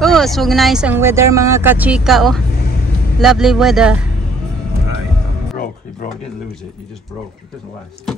Oh, so nice ang weather mga kachika. Oh, lovely weather. Right. Broke. He broke. He didn't lose it. He just broke. It doesn't last. Wait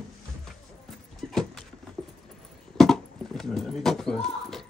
a minute. Let me go first.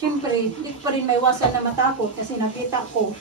Siyempre, hindi pa rin may iwasan na matakot kasi nakita ko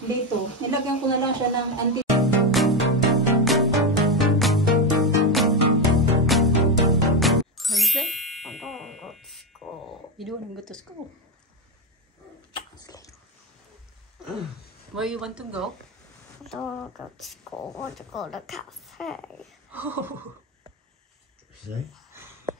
dito. Nilagyan ko na lang siya ng anti. What is it? I don't want to go to school. You don't want to go to school? Where you want to go? I don't want to go to school. I want to go to a cafe. Say?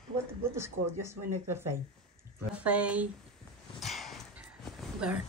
What to go to school? Just when a cafe. Cafe. Where?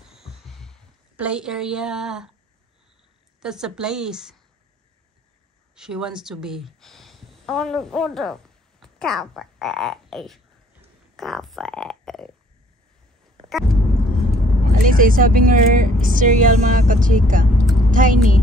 Play area. That's the place she wants to be. I want to go to cafe. Cafe. Alisa is having her cereal mga kachika. Tiny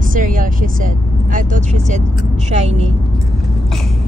cereal, she said. I thought she said shiny.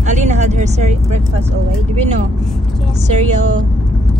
Alina had her breakfast already. Do we know? Yeah. Cereal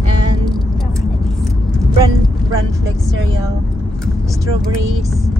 and bran flakes cereal, strawberries,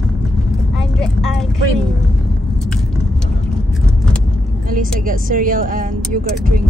and cream. Alisa got cereal and yogurt drink.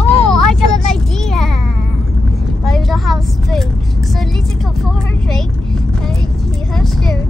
Oh, I got an idea. But we don't have a spoon. So Lisa can pour her drink and she has spoon.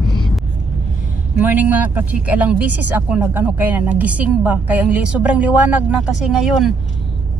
Morning mga kachika, ilang bisis ako kaya na nagising ba kaya sobrang liwanag na kasi ngayon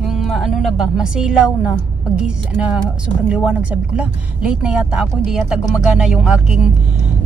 yung ano na ba masilaw na sobrang liwanag. Sabi ko late na yata ako, hindi yata gumagana yung aking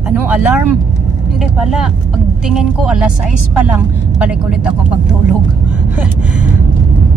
alarm. Hindi pala, pagtingin ko alas 6 pa lang, balik ulit ako pagtulog.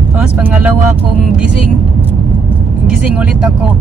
Tapos pangalawa kong gising ulit ako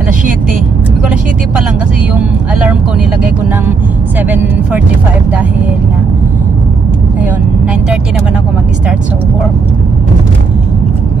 alas 7. Sabi ko alas 7 pa lang kasi yung alarm ko nilagay ko ng 7:45 dahil na ayun 9:30 naman ako mag-start so work.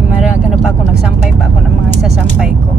Maragano pa ako, nagsampay pa ako ng mga isasampay ko.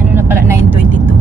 Ano na pala 9:22.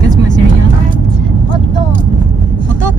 Guess my cereal. Otot. Otot.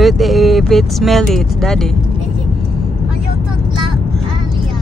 If it smelly, it's daddy. I otot earlier.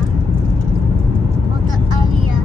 Otot earlier.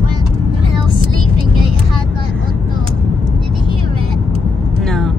When I was sleeping, I had my otot. Did you hear it? No.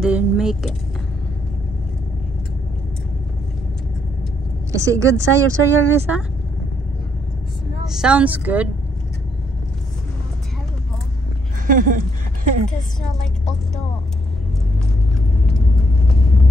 Didn't make it. Is it good, your cereal, Lisa? Smells Sounds good. terrible. It can smell like otot.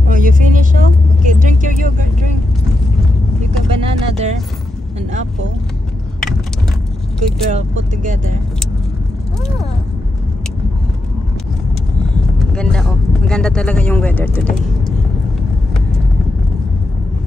Oh, you finish all? Okay, drink your yogurt, drink. You got banana there, an apple. Good girl, put together. Oh. Ganda oh. Maganda talaga yung weather today.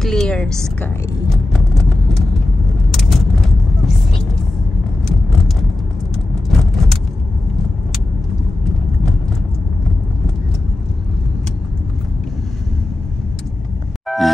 Clear sky.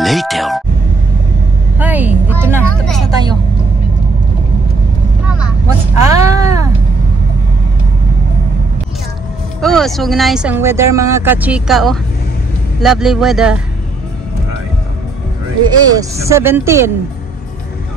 Later. Hi, dito na. found Tapos it. na tayo. Mama. What's Oh, so nice ang weather mga kachika oh. Lovely weather. Right. It is 17.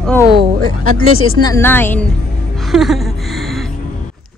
Oh, at least it's not 9.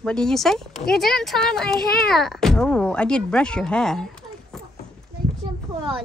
What did you say? You didn't tie my hair. Oh, I did brush your hair. Let's jump on.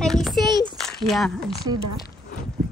Can you see? Yeah, I see that.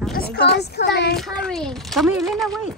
Let's Okay, go. Let's start hurrying. come here, Elena, wait.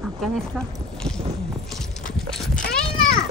Okay, let's go. Elena!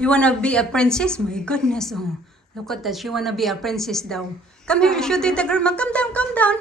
You wanna be a princess? My goodness, oh. Look at that, she wanna be a princess daw. Come here, shoot it, the girl. Come down, come down.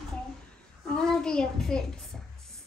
Okay. I want to be a princess.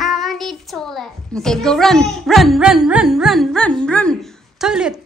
I need toilet. Okay, go run, run, run, run, run, run, run. Toilet.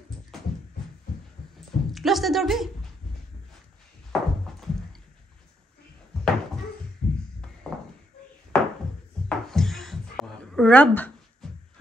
Rub.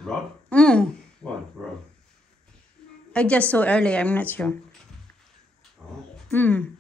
Rob? Mm. What? Rob? I just saw earlier. I'm not sure. Oh. Mm.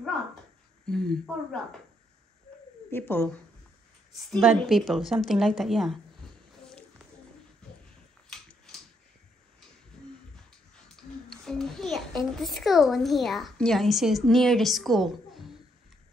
Rub. Mm. Or rub. People. Stealing. Bad people. Something like that, yeah. In here. In the school in here. Yeah, it says near the school.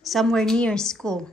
Somewhere near school.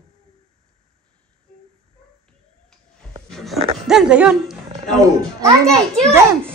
Dance, ayun. Oh! Okay, do it! Dance.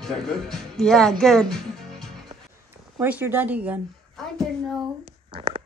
Is that good? Yeah, good. Where's your daddy gone? I don't know.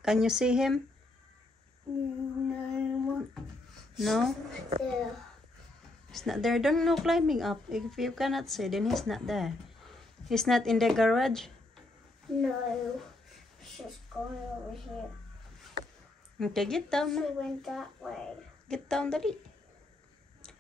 Can you see him? No. No? Yeah. He's not there. Don't know climbing up. If you cannot see, then he's not there. He's not in the garage. No. She's going over here. Okay, get down. She went that way. Get down, daddy.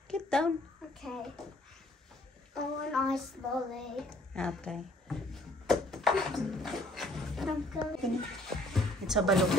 Get down. Okay. I want ice lolly. Okay. I'm going. It's a balloon.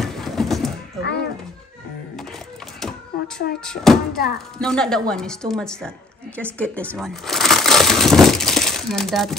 I want to try to on that. No, not that one. It's too much that. Just get this one. Want that?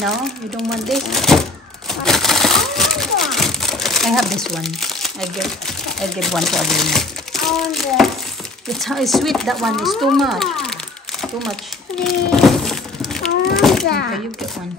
No, you don't want this? I have this one. I give one to Adelina. I want this. It's sweet, that one. It's too much. Too much. Please. I want that. Okay, you get one.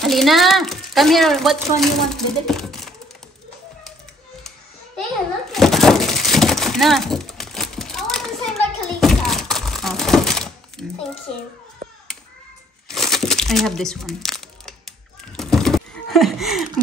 Alina, come here. What one you want, baby? Take a look at that. No. I want the same like Kalisa. Okay. Thank you. I have this one.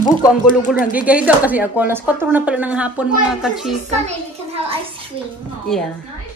Buko, ang gulo-gulo. Nagigahiga kasi ako. Alas 4 na pala ng hapon, mga Because it's kachika. sunny, we can have ice cream. Yeah. Mama.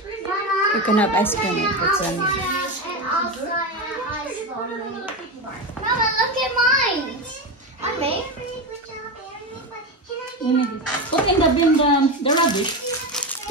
You can have ice cream if it's sunny. And also ice lolly. Mama, look at mine. I made. Put in the bin the rubbish.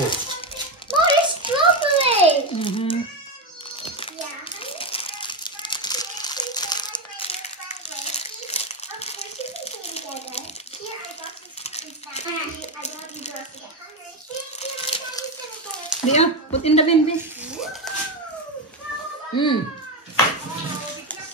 Mom, it's strawberry. Mm-hmm. Yeah, put in the bin, bin.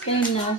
Okay, now.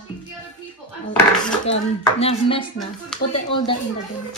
Mess now. Put it all that in the bin.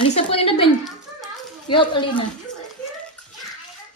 Alisa, put in the bin. Yup, Alina.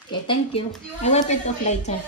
Okay, thank you. I will pick it up later.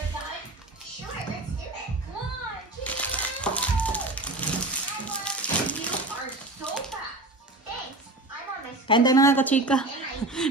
Kanda na nga kachika.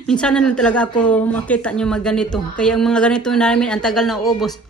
Minsan na lang talaga ako makita nyo mag ganito. Kaya ang mga ganito namin, ang tagal na ubos.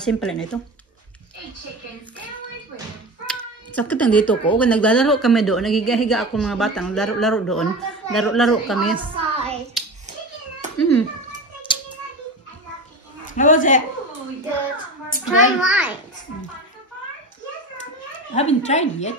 Simple na ito. Sakit ang dito ko. Naglalaro kami doon. Nagigahiga ako mga bata. Naglaro-laro doon. Laro-laro kami. How was it? Good. Try mine. I haven't tried yet.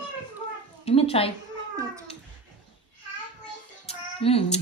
Let me try. It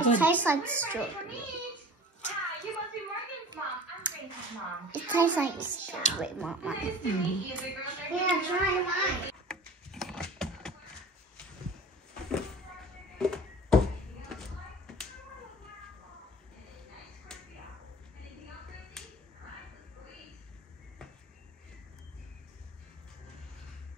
Good. tastes like strawberry. It tastes like strawberry, Mama. Yeah, try mine.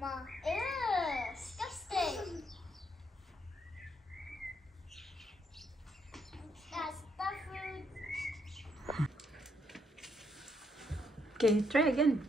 Mama. Ew, disgusting. That's the food. Okay, try again.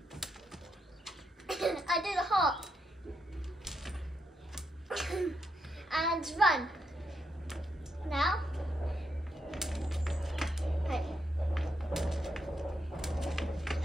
I did a hop. And run. Now. Okay.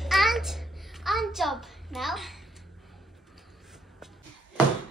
And jump. Now.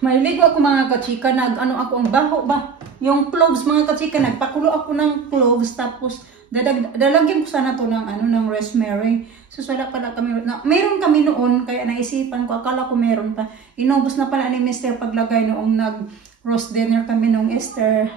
Mahilig ako mga kachika, ako ang baho ba? Yung cloves mga kachika, nagpakulo ako ng cloves, tapos dalagyan ko sana to ng ng rosemary. So wala pala kami, meron kami noon, kaya naisipan ko, akala ko meron pa. Inubos na pala ni Mr. paglagay noong nag-roast dinner kami noong Easter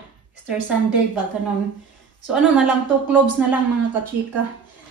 Sunday, baka noon. So na lang to, cloves na lang mga kachika.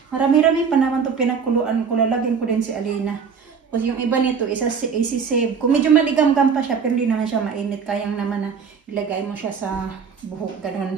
Marami-rami pa naman to pinakuluan ko, lalagyan ko din si Alina. Tapos yung iba nito, isi-save. Kung medyo maligam-gam pa siya, pero hindi naman siya mainit. Kayang naman na ilagay mo siya sa buhok, ganun.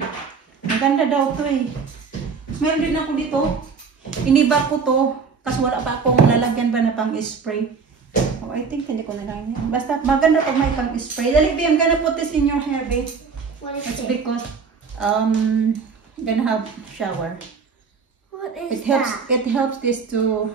Maganda daw to eh. Meron din ako dito. Iniba ko to. Kasi wala pa akong lalagyan ba na pang-spray. Oh, I think hindi ko na lang yan. Basta maganda pag may pang-spray. Dali, B, I'm gonna put this in your hair, babe. What is It's it? because gonna have shower. What is It helps this to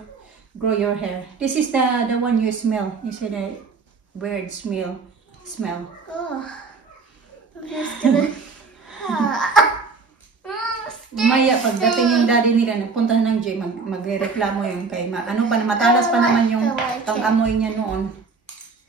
grow your hair. This is the one you smell. You see the weird smell. Oh, I'm just gonna. Maya pagdating yung daddy nila nagpunta ng gym, magrereklamo yun kay matalas pa naman yung pang-amoy niya noon.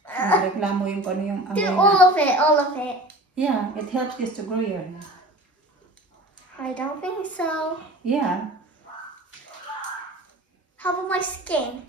Magreklamo yung ano yung amoy Do na. all of it. Yeah, it helps this to grow your hair. I don't think so. Yeah, How about my skin?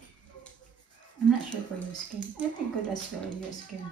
I'm not sure for your skin. I think good as well your skin.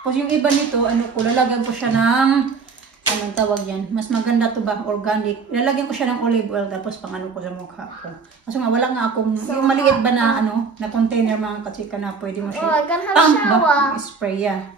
Tapos yung iba nito, lalagyan ko siya ng, anong tawag yan? Mas maganda to ba? Organic. Lalagyan ko siya ng olive oil, tapos ko sa mukha ko. Kasi nga, wala nga akong, yung maliit ba na, na container mga kachika na pwede mo siya. Oh, I'm gonna have pump shower. ba? Spray, yeah.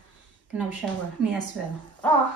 Can have shower. Me as well. Oh,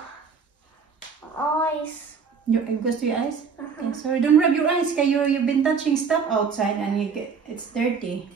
eyes. It goes to your eyes? Okay, sorry, don't rub your eyes, because you've been touching stuff outside and it's dirty.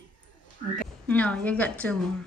Okay. No, you got two more.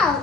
Oh.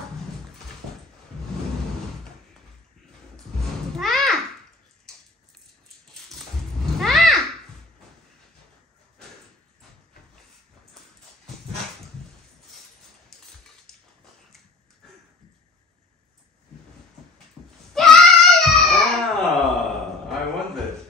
Ah. Ah. I want this.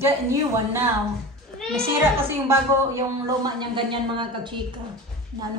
Get a new one now. Nasira kasi yung bago, yung luma niyang ganyan mga kachika. Na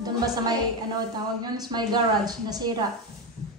doon ba sa may, tawag yun, sa may garage, nasira.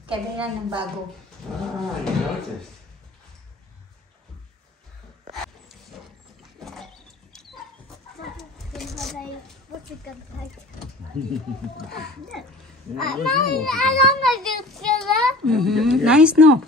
Kaya ganyan ng bago. Ah, you noticed. What's it gonna like? I don't like this color. Nice, no?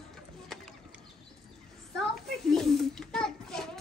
So pretty.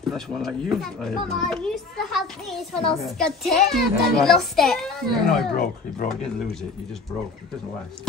That's one like you. Mama, I used to have these when I was a kid, then we lost it. No, he broke. He didn't lose it. He just broke. It doesn't last.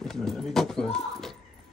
Wait a minute. Let me go first.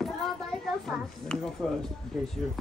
Mama, I go fast. Let me go first, in case you.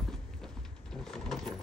Okay.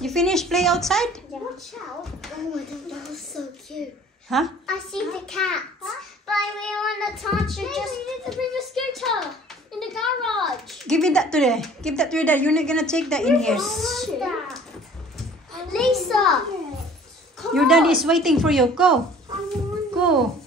You finished play outside? Watch out. Oh, I think that was so cute. Huh? I see the cat. But I really want to touch it. Just need to bring a scooter in the garage. Give it that to the. Give that to your dad. You're not gonna take that in here. Lisa, come Your dad is waiting for you. Go. Go.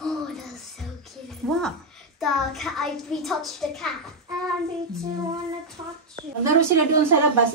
Oh, that's so cute. Wow. The cat, we touched the cat. And we too want to touch it. Naglaro sila doon sa labas.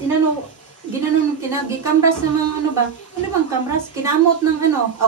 Gikambras ng mga ano ba? Ano bang kambras? Kinamot ng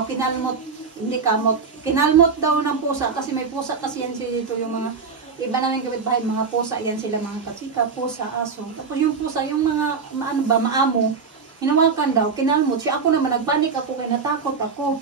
kinalmot. Hindi kamot. Kinalmot daw ng pusa kasi may pusa kasi yan sila dito yung mga iba namin kapitbahay, mga pusa yan sila mga katsika, pusa, aso. Tapos yung pusa, yung mga maamo, hinawakan daw, kinalmot. Siya ako naman, nagpanik ako kaya natakot ako.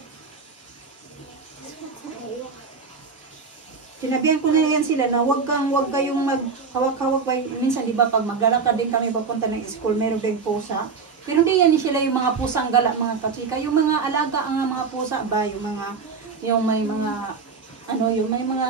Sinabihan ko na yan sila na wag kayong maghawak-hawak. Minsan di ba pag maglalakad din kami papunta ng school, meron din pusa. Pero hindi yan sila yung mga pusa ang gala mga kachika. Yung mga alaga ang mga pusa ba, yung may mga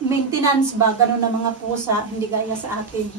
maintenance ba, ganun na mga pusa, hindi gaya sa atin.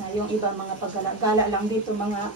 Na yung iba mga paggala-gala lang dito, mga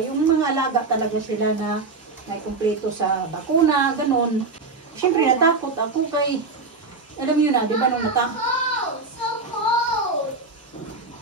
yung mga alaga talaga sila na may kumpleto sa bakuna, ganun. Siyempre natakot ako kay, alam niyo na, di ba noong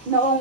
noong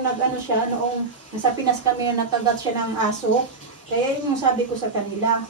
nasa Pinas kami na nakagat siya ng aso, kaya yun yung sabi ko sa kanila,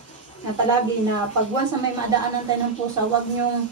na palagi na pag once na may madaanan tayo ng pusa, huwag niyong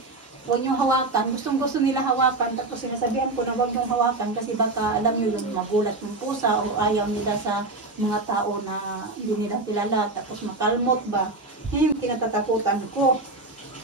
hawakan, gustong-gusto nila hawakan, tapos sinasabihan ko na huwag niyong hawakan kasi baka alam niyo yung magulat ng pusa o ayaw nila sa mga tao na hindi nila kilala, tapos makalmot ba. Ngayon yung kinatatakutan ko.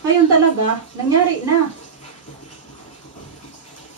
Ngayon talaga, nangyari na.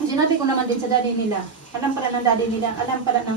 Sinabi ko naman din sa daddy nila, alam pala ng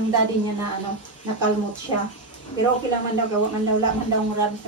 daddy niya na nakalmot siya. Pero okay lang man daw, gawa man daw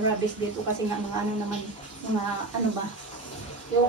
rabies dito kasi nga mga yung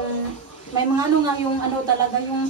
may mga yung talaga yung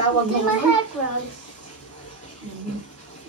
tawag mo.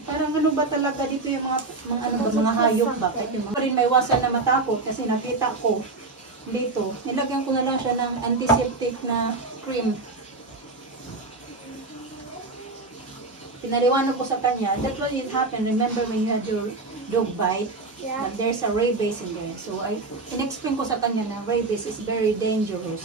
Parang ba talaga dito yung mga hayop ba? Kahit rin may iwasan na matakot kasi nakita ko dito. Nilagyan ko na lang siya ng antiseptic na cream. Pinaliwanag ko sa kanya, that's what it happened. Remember when you had your dog bite? Yeah. That there's a rabies in there. So in-explain ko sa kanya na rabies is very dangerous.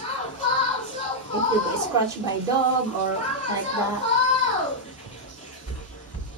If you get scratched by dog or like that.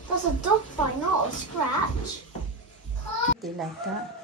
That's a dog bite, not a scratch. They like that.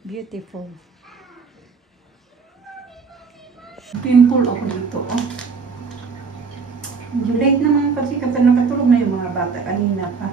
Beautiful. Pimple ako dito. Oh. Medyo late naman kasi kapag nakatulog na yung mga bata kanina pa.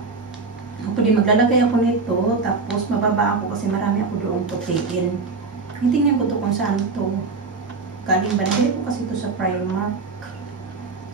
Ako din maglalagay ako nito, tapos mababa ako kasi marami ako doon putiin. Titingnan ko to kung saan to galing ba. Nabili ko kasi to sa Primark.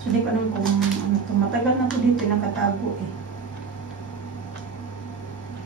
So di ko alam kung to. Matagal na to dito nakatago eh.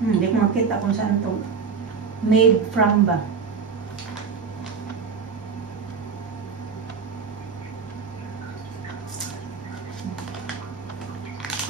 Hindi ko makita kung saan to made from ba.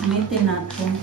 Gamitin natin.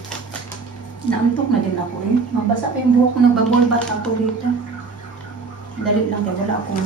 Naantok na din ako eh. Mabasa pa yung buhok ko, nagbabulbat ako dito. Dali lang kaya wala akong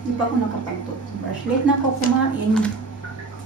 Hindi pa ako nakapag-toothbrush. Late na ako kumain.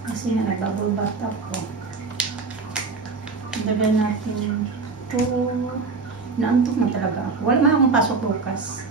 Kasi nga nagbabulbat ako. Lagay natin ito. Naantok na talaga ako. Wala akong pasok bukas.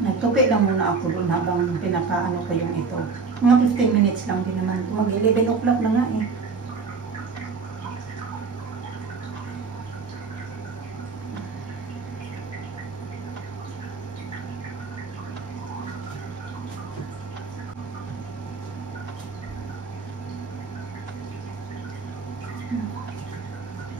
Nagtupi lang muna ako doon habang pinakaano ko yung ito. Mga 15 minutes lang din naman. Mag 11 o'clock na nga eh.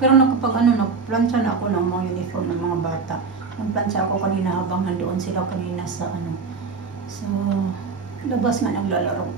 Pero nagplansya na ako ng mga uniform ng mga bata. Nagplansya ako kanina habang nandoon sila kanina sa So, labas nga naglalaro.